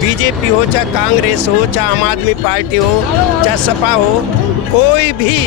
BJP हो, चाहे कांग्रेस हो, चाहे आम आदमी पार्टी हो, चाहे सपा हो, कोई भी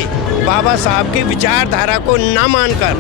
बाबा साहब की विचारधारा को न मानकर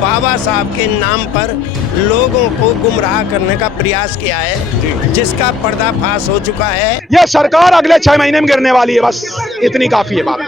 बाबा साहब के नाम पर लोगों को गुमराह करने का प्रयास किया है, जिसका पर्दाफाश हो चुका है। यह सरकार अगले 6 महीने में गिरने वाली है, बस इतनी काफी है बात।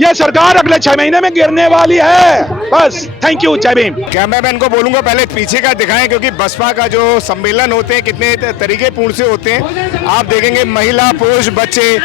यह सरकार अगले 6 महीने में गिरने वाली है, बस। थैंक यू, जय भीम। कैमरामैन को बोलूंगा पहले पीछे का दिखाएं, क्योंकि बसपा का जो सम्मेलन होते हैं कितने तरीके पूर्ण से होते हैं। आप देखेंगे महिला पुरुष बच्चे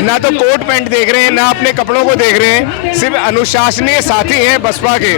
ना तो कोट पैंट देख रहे हैं, ना अपने कपड़ों को देख रहे हैं, सिर्फ अनुशासनीय साथी हैं बसपा के।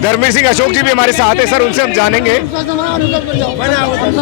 धर्मवीर सिंह अशोक जी भी हमारे साथ हैं, सर उनसे हम जानेंगे।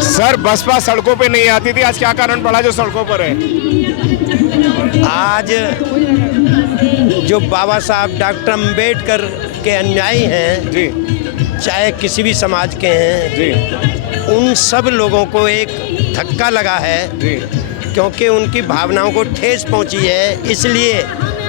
सर बसपा सड़कों पे नहीं आती थी, आज क्या कारण पड़ा जो सड़कों पर है? आज जो बाबा साहब डॉक्टर अम्बेडकर के अनुयायी हैं जी, चाहे किसी भी समाज के हैं जी, उन सब लोगों को एक धक्का लगा है जी, क्योंकि उनकी भावनाओं को ठेस पहुंची है। इसलिए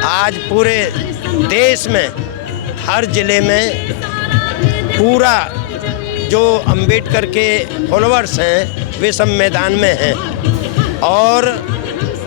आज पूरे देश में हर जिले में पूरा जो अम्बेडकर के फॉलोअर्स हैं वे सब मैदान में हैं और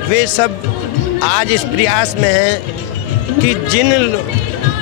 वे सब आज इस प्रयास में हैं कि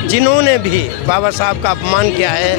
जिन्होंने भी बाबा साहब का अपमान किया है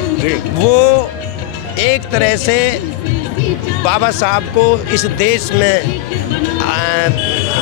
वो एक तरह से बाबा साहब को इस देश में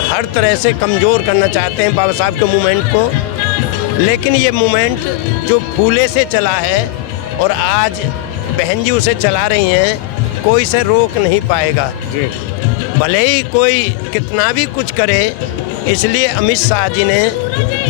हर तरह से कमज़ोर करना चाहते हैं, बाबा साहब के मूवमेंट को। लेकिन ये मूवमेंट जो फूले से चला है और आज बहन जी उसे चला रही हैं, कोई इसे रोक नहीं पाएगा भले ही कोई कितना भी कुछ करे। इसलिए अमित शाह जी ने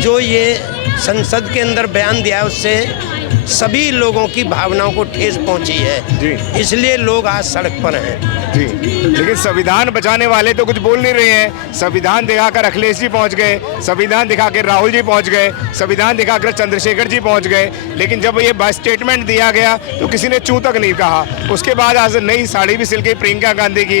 जो ये संसद के अंदर बयान दिया है उससे सभी लोगों की भावनाओं को ठेस पहुंची है, इसलिए लोग आज सड़क पर हैं जी। लेकिन संविधान बचाने वाले तो कुछ बोल नहीं रहे हैं। संविधान दिखाकर अखिलेश जी पहुंच गए, संविधान दिखाकर राहुल जी पहुंच गए, संविधान दिखाकर चंद्रशेखर जी पहुंच गए, लेकिन जब ये स्टेटमेंट दिया गया तो किसी ने चू तक नहीं कहा। उसके बाद आज नई साड़ी भी सिल गई प्रियंका गांधी की,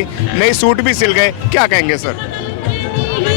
नई सूट भी सिल गए। क्या कहेंगे सर?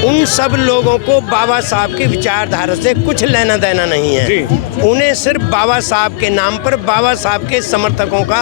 उन सब लोगों को बाबा साहब की विचारधारा से कुछ लेना देना नहीं है। उन्हें सिर्फ बाबा साहब के नाम पर बाबा साहब के समर्थकों का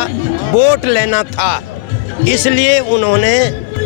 वोट लेना था, इसलिए उन्होंने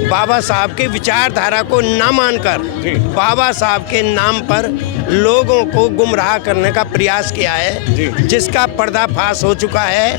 बाबा साहब के विचारधारा को न मानकर बाबा साहब के नाम पर लोगों को गुमराह करने का प्रयास किया है, जिसका पर्दाफाश हो चुका है।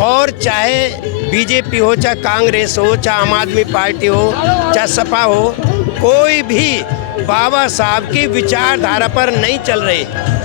और चाहे बीजेपी हो, चाहे कांग्रेस हो, चाहे आम आदमी पार्टी हो, चाहे सपा हो, कोई भी बाबा साहब की विचारधारा पर नहीं चल रही।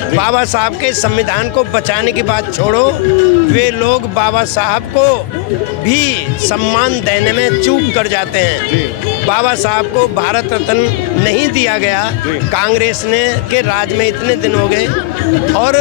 बाबा साहब के संविधान को बचाने की बात छोड़ो, वे लोग बाबा साहब को भी सम्मान देने में चूक कर जाते हैं। बाबा साहब को भारत रत्न नहीं दिया गया, कांग्रेस ने के राज में इतने दिन हो गए, और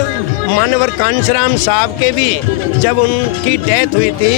मानवर कांशीराम साहब के भी जब उनकी डेथ हुई थी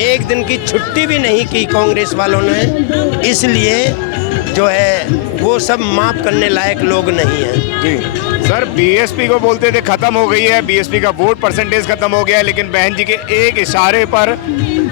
एक दिन की छुट्टी भी नहीं की कांग्रेस वालों ने। इसलिए जो है वो सब माफ करने लायक लोग नहीं हैं। जी सर, बीएसपी को बोलते थे खत्म हो गई है, बीएसपी का वोट परसेंटेज खत्म हो गया है, लेकिन बहन जी के एक इशारे पर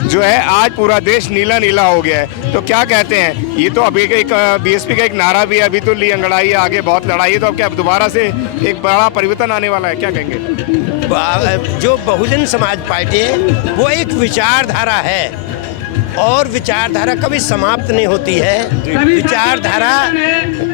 जो है आज पूरा देश नीला नीला हो गया है। तो क्या कहते हैं? ये तो अभी एक बीएसपी का एक नारा भी है, अभी तो ली अंगड़ाई है, आगे बहुत लड़ाई है, तो अब क्या दोबारा से एक बड़ा परिवर्तन आने वाला है? क्या कहेंगे? जो बहुजन समाज पार्टी है वो एक विचारधारा है और विचारधारा कभी समाप्त नहीं होती है। विचारधारा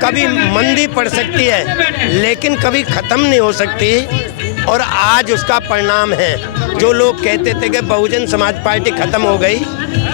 कभी मंदी पड़ सकती है लेकिन कभी ख़त्म नहीं हो सकती, और आज उसका परिणाम है। जो लोग कहते थे कि बहुजन समाज पार्टी ख़त्म हो गई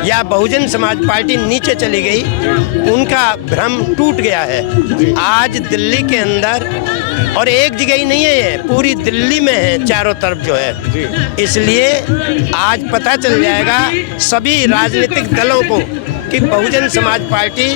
या बहुजन समाज पार्टी नीचे चली गई, उनका भ्रम टूट गया है। आज दिल्ली के अंदर, और एक जगह ही नहीं है, ये पूरी दिल्ली में है चारों तरफ जो है। इसलिए आज पता चल जाएगा सभी राजनीतिक दलों को कि बहुजन समाज पार्टी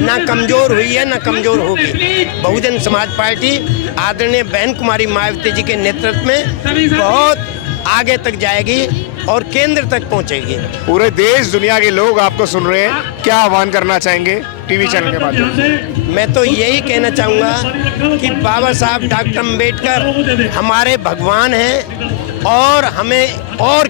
ना कमज़ोर हुई है ना कमज़ोर होगी। बहुजन समाज पार्टी आदरणीय बहन कुमारी मायावती जी के नेतृत्व में बहुत आगे तक जाएगी और केंद्र तक पहुंचेगी। पूरे देश दुनिया के लोग आपको सुन रहे हैं, क्या आह्वान करना चाहेंगे टीवी चैनल के माध्यम से? मैं तो यही कहना चाहूँगा कि बाबा साहब डॉक्टर अम्बेडकर हमारे भगवान हैं और हमें और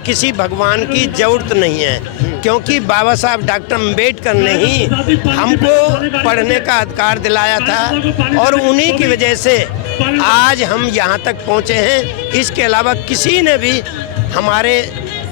किसी भगवान की ज़रूरत नहीं है, क्योंकि बाबा साहब डॉक्टर अम्बेडकर ने ही हमको पढ़ने का अधिकार दिलाया था और उन्हीं की वजह से आज हम यहाँ तक पहुँचे हैं। इसके अलावा किसी ने भी हमारे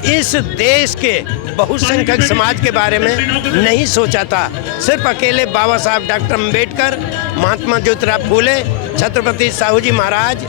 इस देश के बहुसंख्यक समाज के बारे में नहीं सोचा था। सिर्फ अकेले बाबा साहब डॉक्टर अम्बेडकर, महात्मा ज्योतिराव फूले, छत्रपति साहू जी महाराज,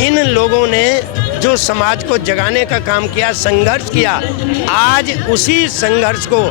इन लोगों ने जो समाज को जगाने का काम किया, संघर्ष किया, आज उसी संघर्ष को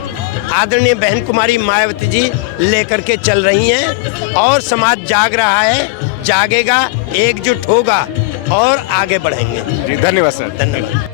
आदरणीय बहन कुमारी मायावती जी लेकर के चल रही हैं और समाज जाग रहा है, जागेगा, एकजुट होगा और आगे बढ़ेंगे। जी धन्यवाद सर। धन्यवाद।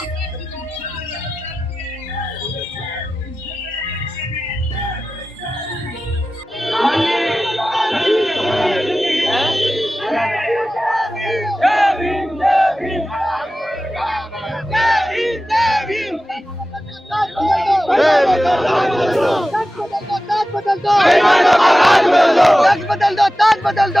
बदल दो।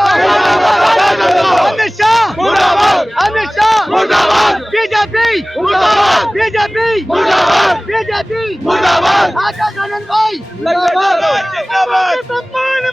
अमित शाह मुर्दाबाद, अमित शाह मुर्दाबाद, बीजेपी मुर्दाबाद, बीजेपी मुर्दाबाद, बीजेपी मुर्दाबाद, आजाद आनंद भाई मुर्दाबाद।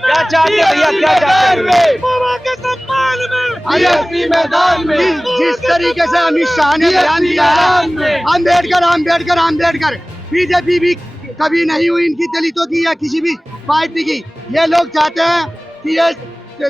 क्या चाहते हैं भैया, क्या चाहते हैं? बाबा के सम्मान में बीएसपी मैदान में जिस तरीके से अमित शाह ने बयान दिया है, अम्बेडकर अम्बेडकर अम्बेडकर, बीजेपी भी कभी नहीं हुई इनकी दलितों की या किसी भी पार्टी की। ये लोग चाहते हैं कि ये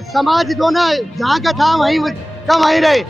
समाज जो ना जहाँ का था वहीं का वहीं रहे,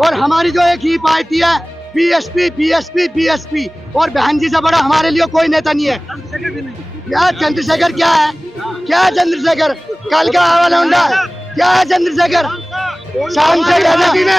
और हमारी जो एक ही पार्टी है बीएसपी बीएसपी बीएसपी, और बहन जी से बड़ा हमारे लिए कोई नेता नहीं है। क्या चंद्रशेखर क्या है? क्या चंद्रशेखर कल का आवा लौंडा है? क्या है चंद्रशेखर? शान से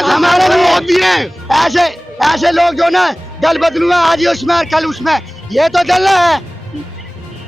हमारे लिए ऐसे ऐसे लोग जो ना दल बदलूंगा, आज उसमें कल उसमें, ये तो दल है,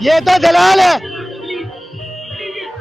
ये तो दलाल है।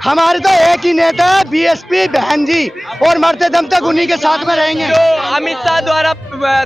हमारे तो एक ही नेता है बीएसपी बहन जी, और मरते दम तक उन्हीं के साथ में रहेंगे। जो अमित शाह द्वारा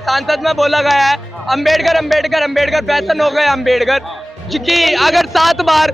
सांसद में बोला गया है अम्बेडकर अम्बेडकर अम्बेडकर, फैशन हो गए अम्बेडकर, क्योंकि अगर 7 बार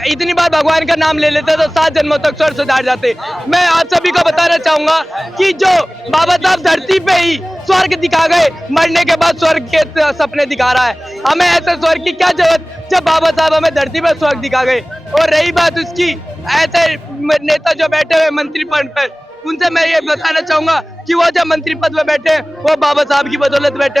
इतनी बार भगवान का नाम ले लेते तो 7 जन्मों तक स्वर्ग सुधार जाते। मैं आप सभी को बताना चाहूंगा कि जो बाबा साहब धरती पे ही स्वर्ग दिखा गए, मरने के बाद स्वर्ग के सपने दिखा रहा है। हमें ऐसे स्वर्ग की क्या जरूरत जब बाबा साहब हमें धरती पे स्वर्ग दिखा गए। और रही बात उसकी, ऐसे नेता जो बैठे हुए मंत्री पद पर, उनसे मैं ये बताना चाहूंगा कि वो जब मंत्री पद में बैठे वो बाबा साहब की बदौलत बैठे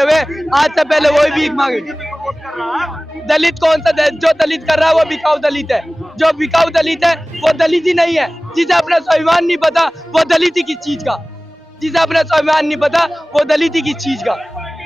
हुए, आज से पहले वो भी भीख मांगे। दलित कौन सा जो दलित कर रहा है वो बिकाऊ दलित है, जो बिकाऊ दलित है वो दलित ही नहीं है। जिसे अपना स्वाभिमान नहीं पता वो दलित ही किस चीज का, जिसे अपना स्वाभिमान नहीं पता वो दलित ही किस चीज का।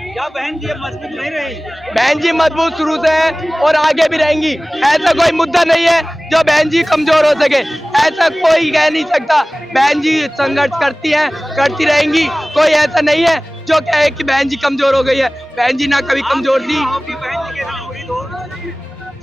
क्या बहन जी मजबूत नहीं रही? बहन जी मजबूत शुरू से है और आगे भी रहेंगी। ऐसा कोई मुद्दा नहीं है जो बहन जी कमजोर हो सके, ऐसा कोई कह नहीं सकता। बहन जी संघर्ष करती हैं, करती रहेंगी। कोई ऐसा नहीं है जो कहे कि बहन जी कमजोर हो गई है। बहन जी ना कभी कमजोर थी।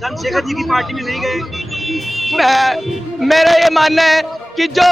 चंद्रशेखर जी की पार्टी में नहीं गए? मेरा ये मानना है कि जो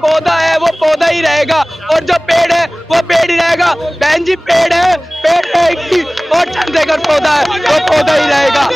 पौधा है वो पौधा ही रहेगा और जो पेड़ है वो पेड़ ही रहेगा। बहन जी पेड़ है, पेड़ रहेगी, और चंद्रशेखर पौधा है वो पौधा ही रहेगा।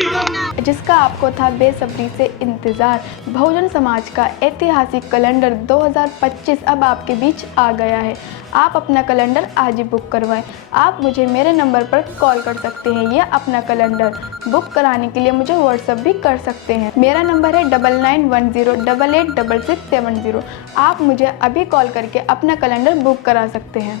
जिसका आपको था बेसब्री से इंतज़ार, बहुजन समाज का ऐतिहासिक कैलेंडर 2025 अब आपके बीच आ गया है। आप अपना कैलेंडर आज ही बुक करवाएं। आप मुझे मेरे नंबर पर कॉल कर सकते हैं या अपना कैलेंडर बुक कराने के लिए मुझे व्हाट्सएप भी कर सकते हैं। मेरा नंबर है 9910886670। आप मुझे अभी कॉल करके अपना कैलेंडर बुक करा सकते हैं।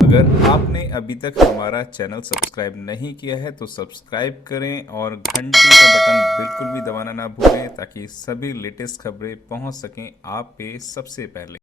अगर आपने अभी तक हमारा चैनल सब्सक्राइब नहीं किया है तो सब्सक्राइब करें और घंटी का बटन बिल्कुल भी दबाना ना भूलें, ताकि सभी लेटेस्ट खबरें पहुंच सकें आप पे सबसे पहले।